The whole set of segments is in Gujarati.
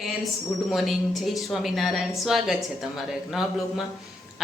ફ્રેન્ડ્સ, ગુડ મોર્નિંગ, જય સ્વામિનારાયણ. સ્વાગત છે તમારા એક નવા બ્લોગમાં.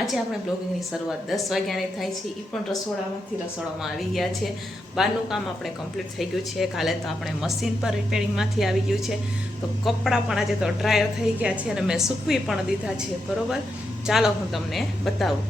આજે આપણે બ્લોગિંગની શરૂઆત 10 વાગ્યાની થાય છે, એ પણ રસોડામાં આવી ગયા છે. બહારનું કામ આપણે કમ્પ્લીટ થઈ ગયું છે. કાલે તો આપણે મશીન પર રિપેરિંગમાંથી આવી ગયું છે, તો કપડાં પણ આજે તો ડ્રાયર થઈ ગયા છે અને મેં સૂકવી પણ દીધા છે. બરોબર, ચાલો હું તમને બતાવું.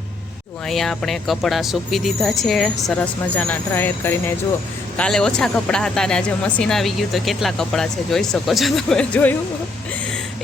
અહીંયા આપણે કપડાં સૂકવી દીધા છે, સરસ મજાના ડ્રાયર કરીને. જો કાલે ઓછા કપડાં હતા ને આજે મશીન આવી ગયું તો કેટલા કપડાં છે જોઈ શકો છો તમે. જોયું,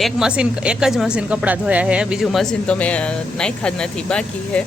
એક જ મશીન કપડાં ધોયા છે, બીજું મશીન તો મેં નાખ્યા જ નથી, બાકી છે.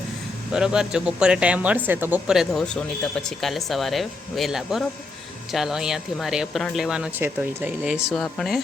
બરોબર, જો બપોરે ટાઈમ મળશે તો બપોરે ધોશું, નહીં તો પછી કાલે સવારે વહેલા. બરોબર, ચાલો અહીંયાથી મારે એપ્રણ લેવાનું છે તો એ લઈ લઈશું આપણે.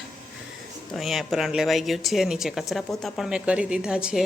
તો અહીંયા એપ્રણ લેવાઈ ગયું છે, નીચે કચરા પોતા પણ મેં કરી દીધા છે.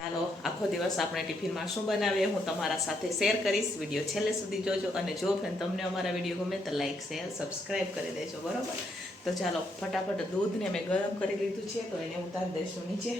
ચાલો આખો દિવસ આપણે ટિફિનમાં શું બનાવીએ હું તમારા સાથે શેર કરીશ. વિડીયો છેલ્લે સુધી જોજો, અને જો ફ્રેન્ડ તમને અમારા વિડીયો ગમે તો લાઈક શેર સબસ્ક્રાઈબ કરી દેજો. બરાબર, તો ચાલો ફટાફટ દૂધને મેં ગરમ કરી લીધું છે, તો એને ઉતારી દઈશું નીચે,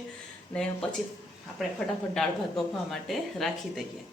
ને પછી આપણે ફટાફટ દાળ ભાત બફવા માટે રાખી દઈએ.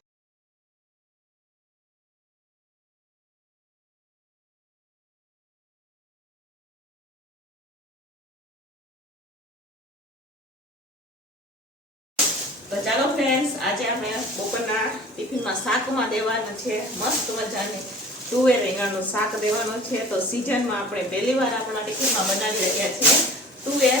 તો ચાલો ફ્રેન્ડ્સ, આજે આપણે બપોરના ટિફિનમાં શાકમાં દેવાનું છે મસ્ત મજાની તુવેર રીંગણનું શાક દેવાનું છે. તો સિઝનમાં આપણે પહેલી વાર આપણા ટિફિનમાં બનાવી રહ્યા છીએ તુવેર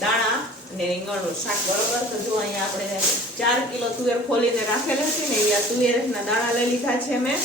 દાણા અને રીંગણનું શાક. બરોબર, તો જો અહીંયા આપણે 4 કિલો તુવેર ખોલીને રાખેલા છે ને, અહીંયા તુવેરના દાણા લઈ લીધા છે મેં,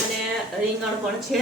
અને રીંગણ પણ છે.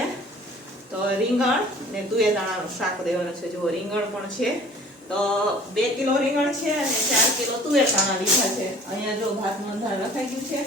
તો રીંગણ ને તુવેર દાણાનું શાક દેવાનું છે. જો રીંગણ પણ છે, તો 2 કિલો રીંગણ છે અને 4 કિલો તુવેર દાણા લીધા છે. અહીંયા જો ભાત મંધાર રખાઈ ગયું છે.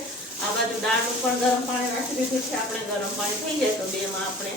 આ બાજુ દાળનું પણ ગરમ પાણી રાખી દીધું છે આપણે. ગરમ પાણી થઈ જાય તો બેમાં આપણે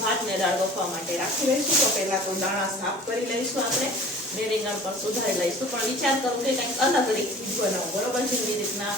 ભાત ને દાળ બફવા માટે રાખી લઈશું. તો પહેલા તો દાણા સાફ કરી લઈશું આપણે, ને રીંગણ પણ સુધારી લઈશું. પણ વિચાર કરું કે કંઈક અલગ રીતથી બનાવું. બરોબર, જેવી રીતના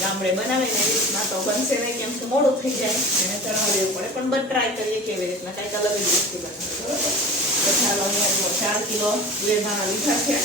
ગામડે બનાવે ને એવી રીતના તો બનશે નહીં, કેમ કે મોડું થઈ જાય એને ચડવા દેવું પડે. પણ બસ ટ્રાય કરીએ કેવી રીતના કંઈક અલગ રીતથી બનાવે. બરોબર, તો ચાલો અહીંયા 4 કિલો તુવેર દાણા લીધા છે,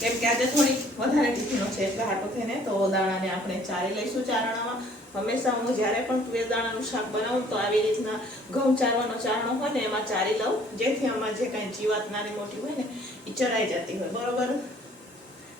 કેમ કે આજે થોડી વધારે ટિફિનો છે એટલે હાટો થઈને તો દાણાને આપણે ચારી લઈશું. ચારણામાં હંમેશા હું જ્યારે પણ તુવેર દાણાનું શાક બનાવું તો આવી રીતના ઘઉં ચારવાનો ચારણો હોય ને એમાં ચારી લઉં, જેથી આમાં જે કાંઈ જીવાત નાની મોટી હોય ને એ ચરાઈ જતી હોય. બરોબર,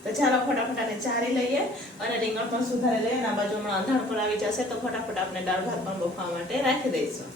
તો ચાલો ફટાફટ આને ચારી લઈએ અને રીંગણ પણ સુધારી લઈએ. આ બાજુ હમણાં અંધાણ પર આવી જશે તો ફટાફટ આપણે દાળ ભાત પણ બફવા માટે રાખી દઈશું.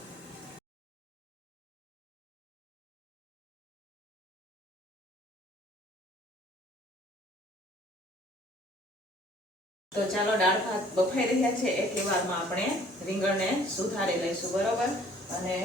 તો ચાલો દાળ ભાત બફાઈ રહ્યા છે, એટલી વારમાં આપણે રીંગણને સુધારી લઈશું. બરોબર, અને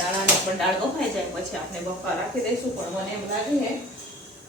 દાણાને પણ દાળ બફાઈ જાય પછી આપણે બફવા રાખી દઈશું. પણ મને એમ લાગે છે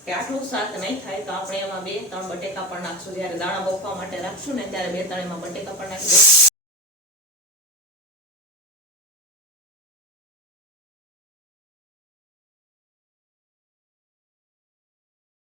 કે આટલું શાક નહીં થાય તો આપણે એમાં 2-3 બટેકા પણ નાખશું. જ્યારે દાણા બફવા માટે રાખશું ને ત્યારે 2-3 એમાં બટેકા પણ નાખી દઈશું.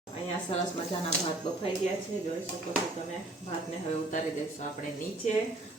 અહીંયા સરસ મજાના ભાત બફાઈ ગયા છે, જોઈ શકો છો તમે. ભાતને હવે ઉતારી દઈશું આપણે નીચે,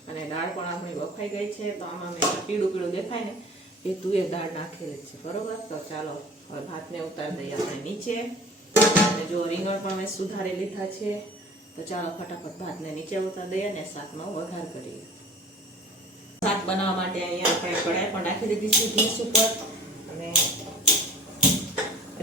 અને દાળ પણ આપણી બફાઈ ગઈ છે. તો આમાં મેં પીળું પીળું દેખાય ને એ તુવેર દાળ નાખેલી છે. બરોબર, તો ચાલો હવે ભાતને ઉતારી દઈએ આપણે નીચે. અને જો રીંગણ પણ મેં સુધારી લીધા છે, તો ચાલો ફટાફટ ભાતને નીચે ઉતારી દઈએ અને શાકનો વઘાર કરીએ. શાક બનાવવા માટે અહીંયા આપણે કઢાઈ પણ નાખી દીધી છે ગેસ ઉપર, અને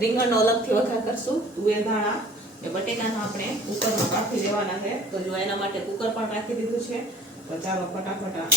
રીંગણનો અલગથી વઘાર કરશું. તુવેર દાણા ને બટેકાનો આપણે કુકરમાં રાખી દેવાના છે. તો જો એના માટે કુકર પણ રાખી દીધું છે. તો ચાલો ફટાફટ આ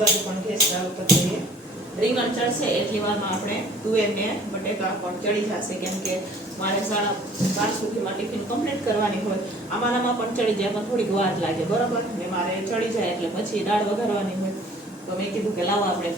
બાજુ પણ ગેસ ચાલુ કરી દઈએ. રીંગણ ચડશે એટલી વારમાં આપણે તુવેર ને બટેકા પણ ચડી જશે, કેમ કે મારે 5:30 સુધીમાં ટિફિન કમ્પ્લીટ કરવાની હોય. આમાં પણ ચડી જાય પણ થોડીક વાર લાગે. બરોબર, ને મારે ચડી જાય એટલે પછી દાળ વઘારવાની હોય. તો મેં કીધું કે લાવો આપણે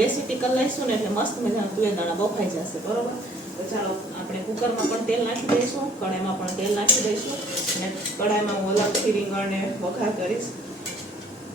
2 સીટી કરી લઈશું ને એટલે મસ્ત મજાના તુવેર દાણા બફાઈ જશે. બરોબર, તો ચાલો આપણે કુકરમાં પણ તેલ નાખી દઈશું, કઢાઈમાં પણ તેલ નાખી દઈશું, અને કઢાઈમાં હું અલગથી રીંગણને વઘાર કરીશ,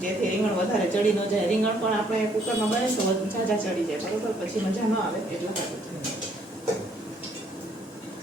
જેથી રીંગણ વધારે ચડી ન જાય. રીંગણ પણ આપણે કુકરમાં બને તો ઝાઝા ચડી જાય. બરોબર, પછી મજા ન આવે એટલા માટે.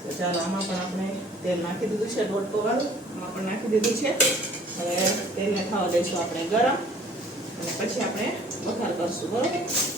તો ચાલો આમાં પણ આપણે તેલ નાખી દીધું છે, દોઢ વાળું આમાં પણ નાખી દીધું છે. હવે તેલને ખાવા દઈશું આપણે ગરમ, અને પછી આપણે વઘાર કરશું. બરોબર.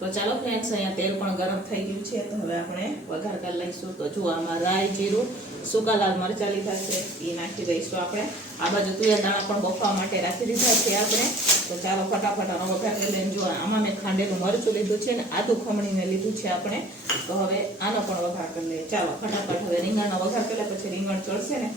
તો ચાલો ફ્રેન્ડ્સ, અહીંયા તેલ પણ ગરમ થઈ ગયું છે, તો હવે આપણે વઘાર કરી લઈશું. તો જો આમાં રાઈ, જીરું, સૂકા લાલ મરચાં લીધા છે, એ નાખી દઈશું આપણે. આ બાજુ તુવેર દાણા પણ બફવા માટે રાખી દીધા છે આપણે. તો ચાલો ફટાફટ આનો વઘાર કરી લઈને. જો આમાં મેં ખાંડેલું મરચું લીધું છે ને આદું ખમણીને લીધું છે આપણે. તો હવે આનો પણ વઘાર કરી લઈએ. ચાલો ફટાફટ હવે રીંગણનો વઘાર કરી લે, પછી રીંગણ ચડશે ને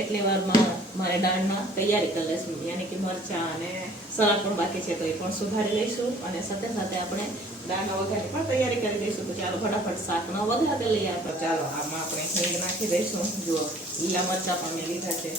એટલી વારમાં મારે દાળના તૈયારી કરી લઈશું. યાની કે મરચાં અને સલાડ પણ બાકી છે, તો એ પણ સુધારી લઈશું, અને સાથે સાથે આપણે દાળના વઘારની પણ તૈયારી કરી દઈશું. તો ચાલો ફટાફટ શાકનો વઘાર કરી લઈએ. તો ચાલો આમાં આપણે હિંગ નાખી દઈશું. જો લીલા મરચાં પણ મેં લીધા છે,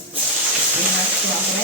એ નાખશું આપણે.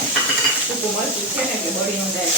સૂકું મરચું છે ને એટલે બળી ન જાય.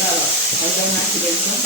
ચાલો હળદર નાખી દઈશું.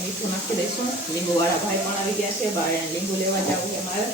મીઠું નાખી દઈશું. લીંબુ વાળા ભાઈ પણ આવી ગયા છે, બાય લીંબુ લેવા જવું છે મારે,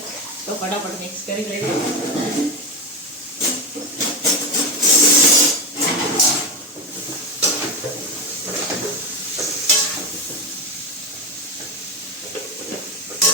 તો ફટાફટ મિક્સ કરી લઈએ.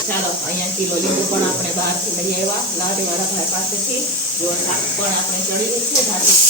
ચાલો અહીંયા કિલો લીંબુ પણ આપણે બહારથી લઈ આવ્યા લારી વાળા ભાઈ પાસેથી. જો શાક પણ આપણે ચડેલું છે ઢાંકી.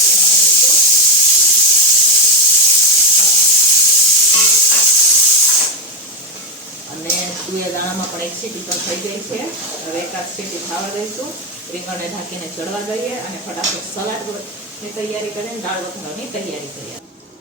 અને તુવેર દાણામાં પણ એક સીટી તો થઈ ગઈ છે. હવે એકાદ સીટી ખાવા દઈશું. રીંગણને ઢાંકીને ચડવા દઈએ અને ફટાફટ સલાડની તૈયારી કરીને દાળ વઘારવાની તૈયારી કરીએ.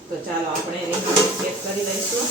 તો ચાલો આપણે રીંગણને ચેક કરી લઈશું.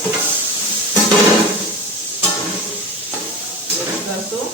કરશું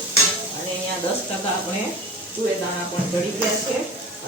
અને અહીંયા 10% આપણે તુવેર દાણા પણ ચડી ગયા છે,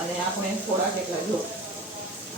અને આપણે થોડા જેટલા જો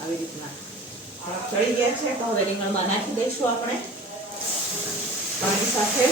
આવી રીતના ચડી ગયા છે. તો હવે રીંગણમાં નાખી દઈશું આપણે પાણી સાથે,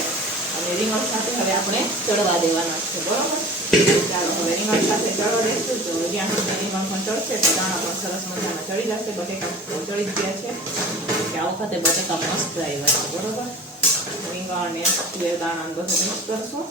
અને રીંગણ સાથે હવે આપણે ચડવા દેવાના છે. બરોબર, ચાલો હવે રીંગણ સાથે ચડવા દઈશું. તો જ્યાં સુધી રીંગણ પણ ચડશે તો દાણા પણ સરસ મજાના ચડી જશે. બટેકા ચડી જ ગયા છે, કે આ વખતે બટેકા મસ્ત આવ્યા છે. બરોબર, રીંગણ ને તુવેર દાણા બધું મિક્સ કરશું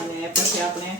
અને પછી આપણે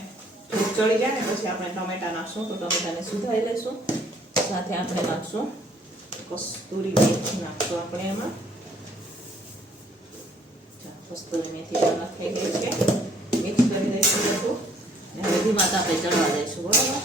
થોડુંક ચડી જાય ને પછી આપણે ટમેટા નાખશું. તો ટમેટાને સુધારી લઈશું. સાથે આપણે નાખશું કસ્તુરી મેથી નાખશું આપણે એમાં. કસ્તુરી મેથી પણ થઈ ગઈ છે, મિક્સ કરી દઈશું બધું. અને હવે ધીમા તાપે ચડવા દઈશું. બરાબર,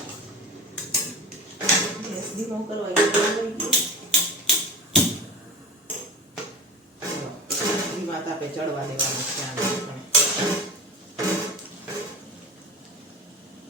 ગેસ ધીમો કરવા તાપે ચડવા દેવાનું છે.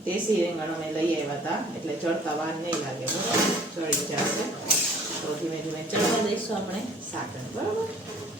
દેશી રીંગણ અમે લઈ આવ્યા હતા, એટલે ચડતા વાર નહીં લાગે. બરાબર, ચડી જશે. તો ધીમે ધીમે ચડવા દઈશું આપણે શાકને. બરાબર,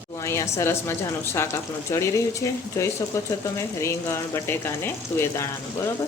તો અહીંયા સરસ મજાનું શાક આપણું ચડી રહ્યું છે. જોઈ શકો છો તમે, રીંગણ, બટેકા ને તુવેર દાણાનું. બરાબર,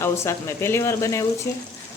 આવું શાક મેં પહેલી વાર બનાવ્યું છે.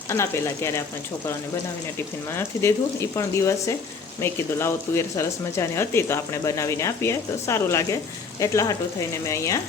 આના પહેલાં ક્યારે આપણે છોકરાઓને બનાવીને ટિફિનમાં નથી દીધું. એ પણ દિવસે મેં કીધું લાવો તુવેર સરસ મજાની હતી તો આપણે બનાવીને આપીએ તો સારું લાગે. એટલા હાટું થઈને મેં અહીંયા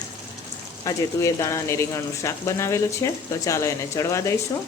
આજે તુવેર દાણા અને રીંગણનું શાક બનાવેલું છે. તો ચાલો એને ચડવા દઈશું,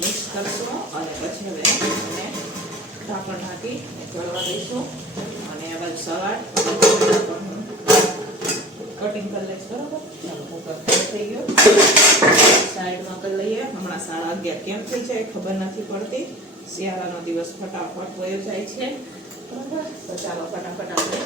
મિક્સ કરશું, અને પછી હવે એને ઢાંકણ ઢાંકી ચડવા દઈશું. અને આ બાજુ સલાડ કટિંગ કરી લઈશ. બરાબર, ચાલો કુકર થઈ ગયો, સાઈડમાં કરી લઈએ. હમણાં 11:30 કેમ થઈ જાય ખબર નથી પડતી. શિયાળાનો દિવસ ફટાફટ વયો જાય છે. બરાબર, તો ચાલો ફટાફટ આપણે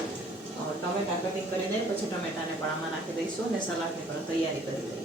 ટમેટા કટિંગ કરી દઈએ, પછી ટમેટાને પણ આમાં નાખી દઈશું અને સલાડની પણ તૈયારી કરી દઈએ.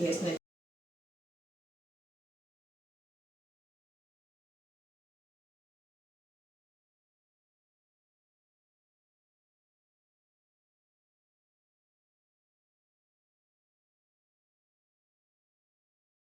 ગેસને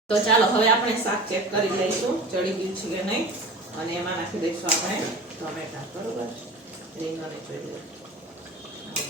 તો ચાલો હવે આપણે શાક ચેક કરી લઈશું ચડી ગયું છે કે નહીં, અને એમાં નાખી દઈશું આપણે ટમેટા. બરોબર, રીંગણ ચડી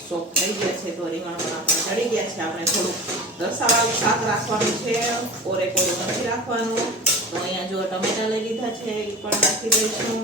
સોફ્ટ થઈ ગયા છે, તો રીંગણ પણ આપણે ચડી ગયા છે. આપણે થોડુંક રસાવાળું શાક રાખવાનું છે, કોરે કોરું નથી રાખવાનું. તો અહીંયા જો ટમેટા લઈ લીધા છે, એ પણ નાખી દઈશું.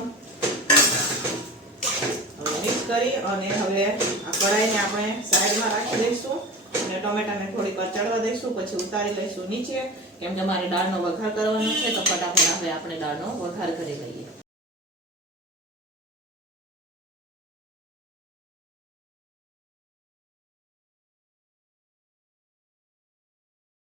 હવે મિક્સ કરી અને હવે આ કઢાઈને આપણે સાઈડમાં રાખી દઈશું. અને ટમેટાને થોડીક વાર ચડવા દઈશું, પછી ઉતારી લઈશું નીચે, કેમ કે મારે દાળનો વઘાર કરવાનો છે. તો ફટાફટ હવે આપણે દાળનો વઘાર કરી લઈએ.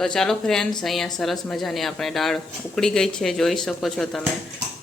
તો ચાલો ફ્રેન્ડ્સ, અહીંયા સરસ મજાની આપણે દાળ ઉકળી ગઈ છે, જોઈ શકો છો તમે.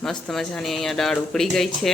મસ્ત મજાની અહીંયા દાળ ઉકળી ગઈ છે.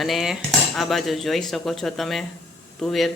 અને આ બાજુ જોઈ શકો છો તમે, તુવેર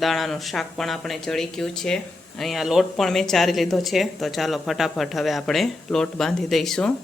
દાણાનું શાક પણ આપણે ચડી ગયું છે. અહીંયા લોટ પણ મેં ચારી લીધો છે. તો ચાલો ફટાફટ હવે આપણે લોટ બાંધી દઈશું.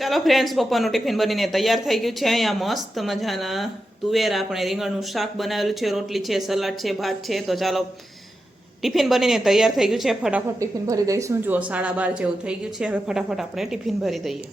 ચાલો ફ્રેન્ડ્સ, બપોરનું ટિફિન બનીને તૈયાર થઈ ગયું છે. અહીંયા મસ્ત મજાના તુવેર આપણે રીંગણનું શાક બનાવેલું છે, રોટલી છે, સલાડ છે, ભાત છે. તો ચાલો ટિફિન બનીને તૈયાર થઈ ગયું છે. ફટાફટ ટિફિન ભરી દઈશું. જુઓ 12:30 જેવું થઈ ગયું છે. હવે ફટાફટ આપણે ટિફિન ભરી દઈએ.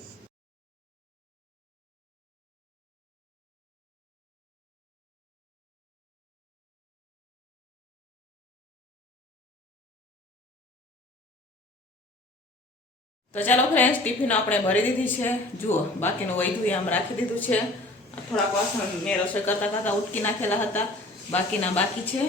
તો ચાલો ફ્રેન્ડ્સ, ટિફિન આપણે ભરી દીધી છે. જુઓ બાકીનું વધ્યું આમ રાખી દીધું છે. થોડાક વાસણ મેં રસોઈ કરતા કરતા ઉટકી નાખેલા હતા, બાકીના બાકી છે.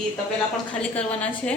એ તપેલા પણ ખાલી કરવાના છે,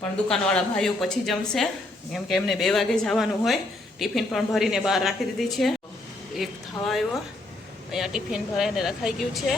પણ દુકાનવાળા ભાઈઓ પછી જમશે, કેમ કે એમને 2 વાગે જવાનું હોય. ટિફિન પણ ભરીને બહાર રાખી દીધી છે. એક થવા આવ્યો, અહીંયા ટિફિન ભરાઈને રખાઈ ગયું છે.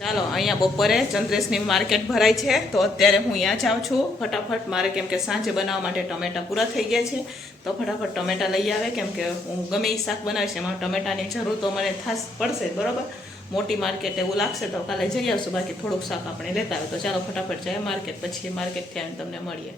ચાલો, અહીંયા બપોરે ચંદ્રેશની માર્કેટ ભરાય છે. તો અત્યારે હું અહીંયા જાઉં છું ફટાફટ. મારે કેમ કે સાંજે બનાવવા માટે ટમેટા પૂરા થઈ ગયા છે. તો ફટાફટ ટમેટા લઈ આવે, કેમ કે હું ગમે એ શાક બનાવીશ એમાં ટમેટાની જરૂર તો મને ખાસ પડશે, બરાબર. મોટી માર્કેટ એવું લાગશે તો કાલે જઈ આવશું, બાકી થોડુંક શાક આપણે લેતા આવે. તો ચાલો ફટાફટ જાય માર્કેટ, પછી માર્કેટથી આવીને તમને મળીએ.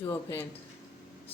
જુઓ ફ્રેન્ડ,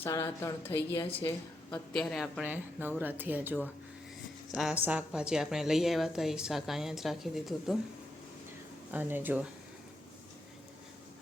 3:30 થઈ ગયા છે. અત્યારે આપણે નવરા થયા. જુઓ આ શાકભાજી આપણે લઈ આવ્યા હતા, એ શાક અહીંયા જ રાખી દીધું હતું. અને જો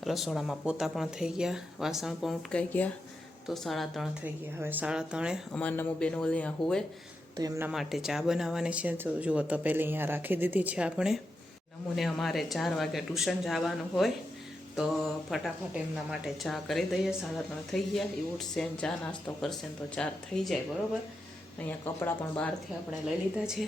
રસોડામાં પોતા પણ થઈ ગયા, વાસણ પણ ઉટકાઈ ગયા. તો 3:30 થઈ ગયા. હવે 3:30 અમારા નમુબેન અહીંયા હોવે, તો એમના માટે ચા બનાવવાની છે. તો જુઓ તો પહેલી અહીંયા રાખી દીધી છે આપણે. નમુને અમારે 4 વાગે ટ્યુશન જવાનું હોય, તો ફટાફટ એમના માટે ચા કરી દઈએ. 3:30 થઈ ગયા. એ ઉઠશે ને ચા નાસ્તો કરશે ને તો 4 થઈ જાય, બરાબર. અહીંયા કપડાં પણ બહારથી આપણે લઈ લીધા છે.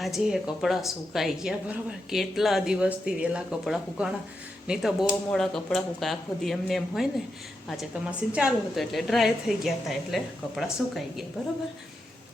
આજે કપડાં સુકાઈ ગયા, બરાબર. કેટલા દિવસથી વહેલા કપડાં સુકાણા, નહીં તો બહુ મોડા કપડાં સુકાય. આખો દી એમને એમ હોય ને. આજે તો મશીન ચાલુ હતું એટલે ડ્રાય થઈ ગયા હતા, એટલે કપડાં સુકાઈ ગયા, બરાબર.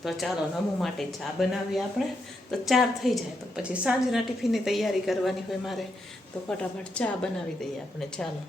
તો ચાલો નમુ માટે ચા બનાવીએ આપણે, તો 4 થઈ જાય. તો પછી સાંજના ટિફિનની તૈયારી કરવાની હોય મારે, તો ફટાફટ ચા બનાવી દઈએ આપણે. ચાલો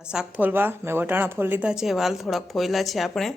શાક ફોલવા મેં વટાણા ફોલ લીધા છે, વાલ થોડાક ફોયલા છે આપણે.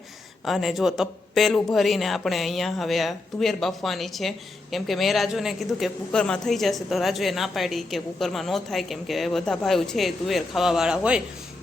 અને જો તપેલું ભરીને આપણે અહીંયા હવે આ તુવેર બાફવાની છે. કેમ કે મેં રાજુને કીધું કે કુકરમાં થઈ જશે, તો રાજુએ ના પાડી કે કુકરમાં ન થાય, કેમ કે બધા ભાઈઓ છે તુવેર ખાવાવાળા હોય.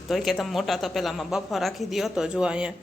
તો એ કે તમે મોટા તપેલામાં બફવા રાખી દો. તો જો અહીંયા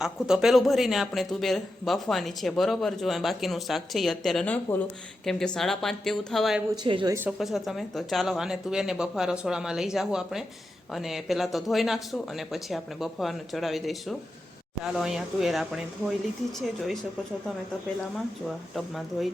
આખું તપેલું ભરીને આપણે તુવેર બાફવાની છે, બરાબર. જો બાકીનું શાક છે એ અત્યારે નહીં ખોલું, કેમ કે 5:30 તેવું થવા આવ્યું છે, જોઈ શકો છો તમે. તો ચાલો આને તુવેરને બફા રસોડામાં લઈ જાઉં આપણે, અને પહેલાં તો ધોઈ નાખશું અને પછી આપણે બફાવાનું ચડાવી દઈશું. ચાલો, અહીંયા તુવેર આપણે ધોઈ લીધી છે, જોઈ શકો છો તમે તપેલામાં. જો આ ટબમાં ધોઈ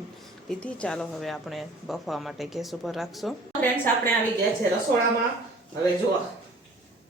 લીધી. ચાલો હવે આપણે બફવા માટે ગેસ ઉપર રાખશું. ફ્રેન્ડ્સ, આપણે આવી ગયા છે રસોડામાં. હવે જો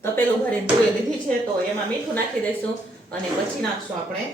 તપેલું ભરીને તુવેર લીધી છે, તો એમાં મીઠું નાખી દઈશું અને પછી નાખશું આપણે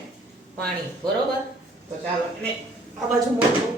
પાણી, બરોબર. તો ચાલો, એને આ બાજુ મોટું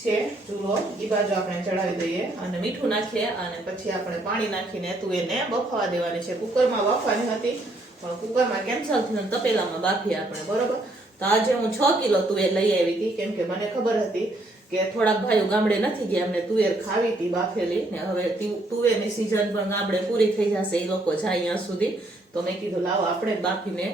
છે ચૂલો, એ બાજુ આપણે ચડાવી દઈએ અને મીઠું નાખીએ, અને પછી આપણે પાણી નાખીને તુવેરને બફવા દેવાની છે. કુકરમાં બફવાની હતી, પણ કુકરમાં કેન્સલ થયું, તપેલામાં બાફી આપણે, બરોબર. તો આજે હું 6 કિલો તુવેર લઈ આવી હતી, કેમ કે મને ખબર હતી કે થોડાક ભાઈઓ ગામડે નથી ગયા, એમને તુવેર ખાવી હતી બાફેલી, ને હવે તુવેરની સિઝન પણ ગામડે પૂરી થઈ જશે, એ લોકો જાય અહીંયા સુધી. તો મેં કીધું લાવો આપણે બાફીને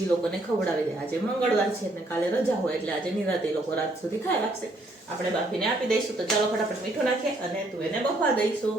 એ લોકોને ખવડાવી દે. આજે મંગળવાર છે ને કાલે રજા હોય, એટલે આજે નિરાતે એ લોકો રાત સુધી ખાઈ રાખશે, આપણે બાફીને આપી દઈશું. તો ચાલો ફટાફટ મીઠું નાખીએ અને તુવેરને બફવા દઈશું.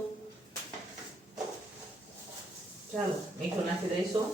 ચાલો મીઠું નાખી દઈશું.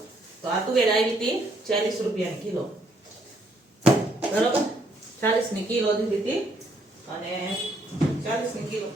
તો આ તુવેર આવી હતી 40 રૂપિયાની કિલો, બરોબર. 40ની કિલો દીધી હતી, અને 40ની કિલો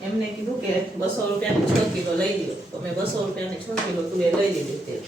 એમને કીધું કે 200 રૂપિયાની 6 કિલો લઈ લ્યો. તો મેં 200 રૂપિયાની 6 કિલો તુવેર લઈ લીધી હતી,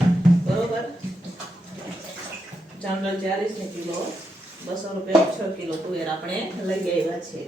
બરોબર. જનરલ 40ની કિલો, 200 રૂપિયાની 6 કિલો તુવેર આપણે લઈ આવ્યા છે.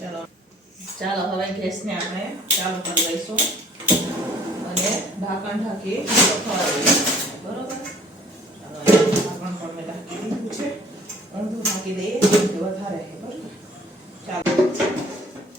ચાલો ચાલો, હવે ગેસને આપણે ચાલુ કરી લઈશું અને ઢાંકણ ઢાંકી બફાવા દઈશું. બરોબર, ચાલો ઢાંકણ પણ મેં ઢાંકી દીધું છે. ઊંધું ઢાંકી દઈએ એટલે વધારે છે. બરોબર, ચાલો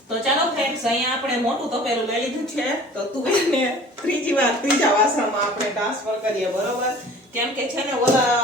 તો ચાલો ફ્રેન્ડ્સ, અહીંયા આપણે મોટું તપેલું લઈ લીધું છે. તો તુવેરને ત્રીજા વાસણમાં આપણે ટ્રાન્સફર કરીએ. બરોબર, કેમ કે છે ને ઓલા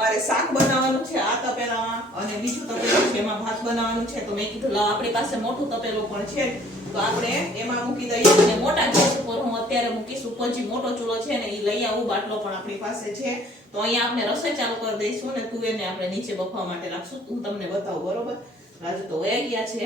મારે શાક બનાવવાનું છે આ તપેલામાં, અને બીજું તપેલું છે એમાં ભાત બનાવવાનું છે. તો મેં કીધું લાવ આપણી પાસે મોટું તપેલું પણ છે તો આપણે એમાં મૂકી દઈએ. અને મોટા ગેસ ઉપર હું અત્યારે મૂકીશ. ઉપર જે મોટો ચૂલો છે ને એ લઈ આવું. બાટલો પણ આપણી પાસે છે. તો અહીંયા આપણે રસોઈ ચાલુ કરી દઈશું ને તુવેરને આપણે નીચે બફવા માટે રાખશું. હું તમને બતાવું. બરોબર, રાજુ તો વયા ગયા છે.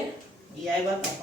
એ આવ્યા હતા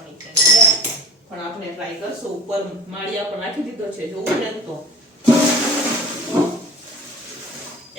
પણ આપણે ટ્રાય કરશું. ઉપર માળિયા પર રાખી દીધો છે. જો ઉતરે તો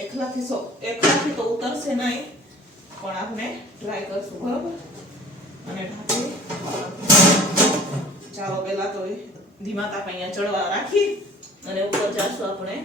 એકલાથી તો ઉતરશે નહીં, પણ આપણે ટ્રાય કરશું. બરોબર, અને ઢાંકી ચાલો પહેલા તો ધીમા તાપ અહીંયા ચડવા રાખી અને ઉપર જાશું આપણે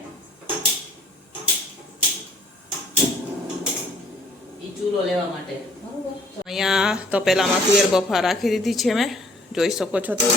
ઈ ચૂલો લેવા માટે. બરોબર, તો અહીંયા તપેલામાં તુવેર બફા રાખી દીધી છે. મેં જોઈ શકો છો. તો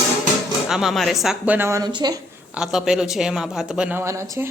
આમાં મારે શાક બનાવવાનું છે. આ તપેલું છે એમાં ભાત બનાવવાના છે.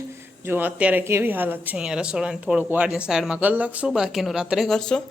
જો અત્યારે કેવી હાલત છે અહીંયા રસોડાની. થોડુંક વાળની સાઈડમાં કરી લખશું, બાકીનું રાત્રે કરશું.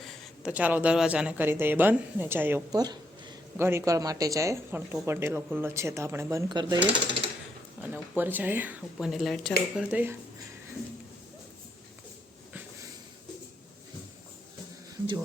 તો ચાલો દરવાજાને કરી દઈએ બંધ ને જઈએ ઉપર. ઘડીકર માટે જાય પણ તો પણ ડેલો ખુલ્લો છે તો આપણે બંધ કરી દઈએ અને ઉપર જઈએ. ઉપરની લાઈટ ચાલુ કરી દઈએ. જો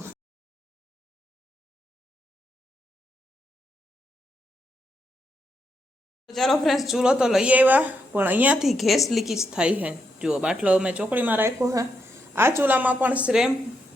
ચાલો ફ્રેન્ડ્સ, ચૂલો તો લઈ આવ્યા પણ અહીંયાથી ગેસ લીકેજ થાય છે. જુઓ, બાટલો મેં ચોકડીમાં રાખ્યો છે. આ ચૂલામાં પણ સેમ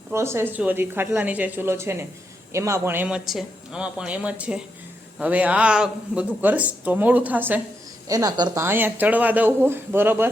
પ્રોસેસ. જુઓ, હજી ખાટલા નીચે ચૂલો છે ને એમાં પણ એમ જ છે, આમાં પણ એમ જ છે. હવે આ બધું કરીશ તો મોડું થશે. એના કરતાં અહીંયા ચડવા દઉં હું. બરોબર,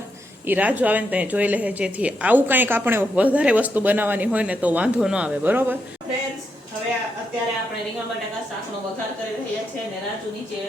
એ રાજુ આવે ને ત્યાં જોઈ લે, જેથી આવું કંઈક આપણે વધારે વસ્તુ બનાવવાની હોય ને તો વાંધો ન આવે. બરોબર ફ્રેન્ડ્સ, હવે અત્યારે આપણે રીંગણ બટાકા શાકનો વઘાર કરી રહ્યા છે અને રાજુ નીચે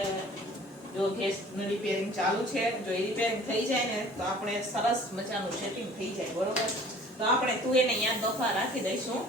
જો ગેસનું રિપેરિંગ ચાલુ છે. જો એ રિપેરિંગ થઈ જાય ને તો આપણે સરસ મજાનું સેટિંગ થઈ જાય. બરોબર, તો આપણે તુવેરને અહીંયા દફા રાખી દઈશું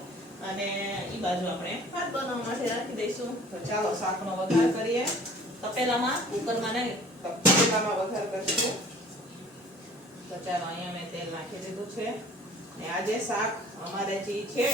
અને એ બાજુ આપણે ભાત બનાવવા માટે રાખી દઈશું. તો ચાલો શાકનો વઘાર કરીએ. તપેલામાં, કુકરમાં નહીં, તપેલામાં વઘાર કરીશું. તો ચાલો, અહીંયા મેં તેલ નાખી દીધું છે. ને આજે શાક અમારે જે છે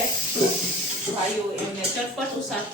ભાઈઓ એમને ચટપટું શાક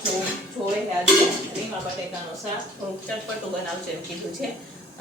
જોવે છે. આજે રીંગણ બટેકાનું શાક થોડુંક ચટપટું બનાવશે એમ કીધું છે.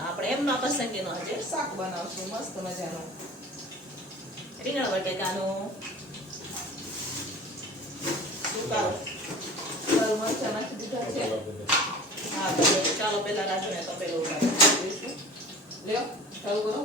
આપણે એમના પસંદગીનું આજે શાક બનાવશું. મસ્ત મજાનું રીંગણ બટેકાનું સુકારું મરચાં નાખી દીધા છે. હા, ચાલો પેલા રાજુને તપેલું ઉતારી દઈશું. લ્યો, ચાલુ કરો.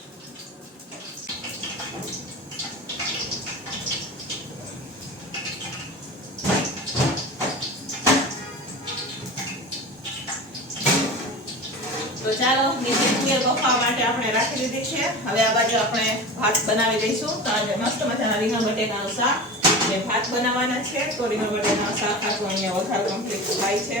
તો ચાલો, નીચે તુવેર બફાવા માટે આપણે રાખી દીધી છે. હવે આ બાજુ આપણે ભાત બનાવી દઈશું. તો આજે મસ્ત મજાના રીંગણ બટેકાનું શાક અને ભાત બનાવવાના છે. તો રીંગણ બટેકાનું શાક આખું અહીંયા વઘાર કમ્પ્લીટ થાય છે.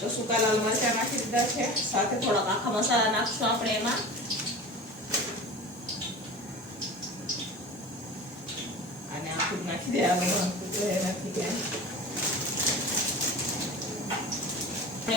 તો સૂકા લાલ મરચાં નાખી દીધા છે. સાથે થોડાક આખા મસાલા નાખશું આપણે એમાં. અને આખું નાખી દે. આપણે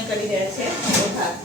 કરી રહ્યા છે વઘાર.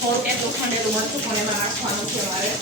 થોડુંક એટલું ખંડેલું મરચું પણ એમાં નાખવાનું છે મારે.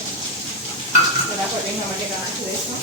બરાબર રીંગણ બટેકા નાખી દઈશું.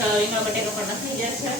ચાલો, રીંગણ બટેકા પણ નાખી ગયા છે.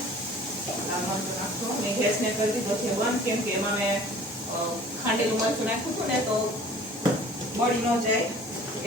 મેં ગેસને કરી દીધો છે બંધ, કેમ કે એમાં મેં ખાંડેલું મરચું નાખ્યું હતું ને તો બળી ન જાય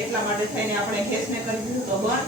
એટલા માટે થઈને આપણે ગેસને કરી દીધું તો બંધ.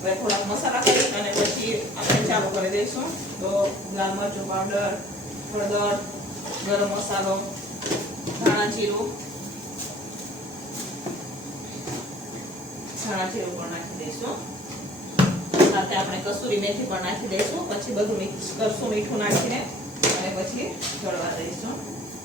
હવે થોડાક મસાલા કરી અને પછી આપણે ચાલુ કરી દઈશું. તો લાલ મરચું પાવડર, હળદર, ગરમ મસાલો, ધાણા જીરું પણ નાખી દઈશું. સાથે આપણે કસૂરી મેથી પણ નાખી દઈશું. પછી બધું મિક્સ કરશું મીઠું નાખીને અને પછી ચડવા દઈશું.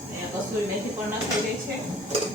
અહીંયા કસૂરી મેથી પણ નાખી દઈ છે,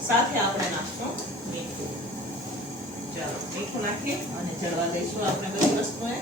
સાથે આપણે નાખશું મીઠું. ચાલો મીઠું નાખી અને ચડવા દઈશું આપણે બધી વસ્તુને.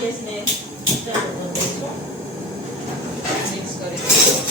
ગેસને ચાલુ કરી દઈશું. મિક્સ કરી દઈશું.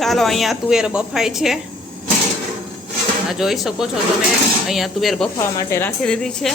ચાલો અહીંયા તુવેર બફાય છે. આ જોઈ શકો છો તમે, અહીંયા તુવેર બફાવા માટે રાખી દીધી છે.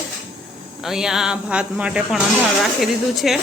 અહીંયા ભાત માટે પણ અંધાણ રાખી દીધું છે.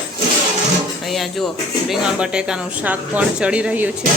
અહીંયા જો રીંગણ બટેકાનું શાક પણ ચડી રહ્યું છે.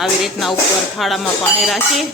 આવી રીતના ઉપર થાળામાં પાણી રાખી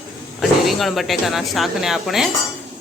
અને રીંગણ બટેકાના શાકને આપણે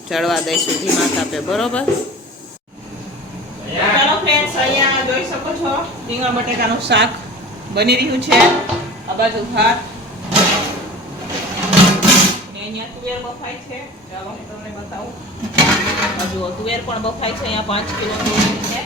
ચડવા દઈશું ધીમા તાપે. બરોબર. ચાલો ફ્રેન્ડ્સ, અહીંયા જોઈ શકો છો રીંગણ બટેકાનું શાક બની રહ્યું છે. આ બાજુ ભાત, અહીંયા તુવેર બફાય છે. ચાલો હું તમને બતાવું. હજુ તુવેર પણ બફાય છે. અહીંયા 5 કિલો તુવેર છે.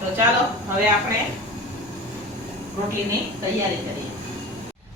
તો ચાલો હવે આપણે રોટલીની તૈયારી કરીએ.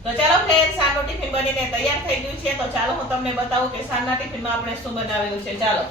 તો ચાલો ફ્રેન્ડ્સ, સાંજનું ટિફિન બનીને તૈયાર થઈ ગયું છે. તો ચાલો હું તમને બતાવું કે સાંજના ટિફિનમાં આપણે શું બનાવેલું છે. ચાલો,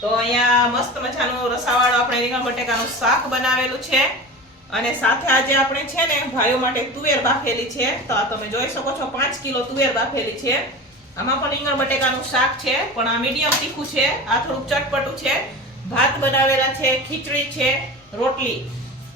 તો અહીંયા મસ્ત મજાનું રસાવાળું આપણે રીંગણ બટેકાનું શાક બનાવેલું છે. અને સાથે આજે આપણે છે ને ભાઈઓ માટે તુવેર બાફેલી છે. તો આ તમે જોઈ શકો છો 5 કિલો તુવેર બાફેલી છે. આમાં પણ રીંગણ બટેકાનું શાક છે, પણ આ મીડિયમ તીખું છે, આ થોડુંક ચટપટું છે. ભાત બનાવેલા છે, ખીચડી છે, રોટલી.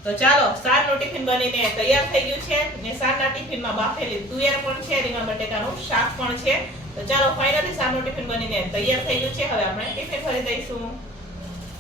તો ચાલો, સાંજનું ટિફિન બનીને તૈયાર થઈ ગયું છે. ને સાંજના ટિફિનમાં બાફેલી તુવેર પણ છે, રીંગણ બટેકાનું શાક પણ છે. તો ચાલો ફાઇનલી સાંજનું ટિફિન બનીને તૈયાર થઈ ગયું છે. હવે આપણે ટિફિન ભરી દઈશું.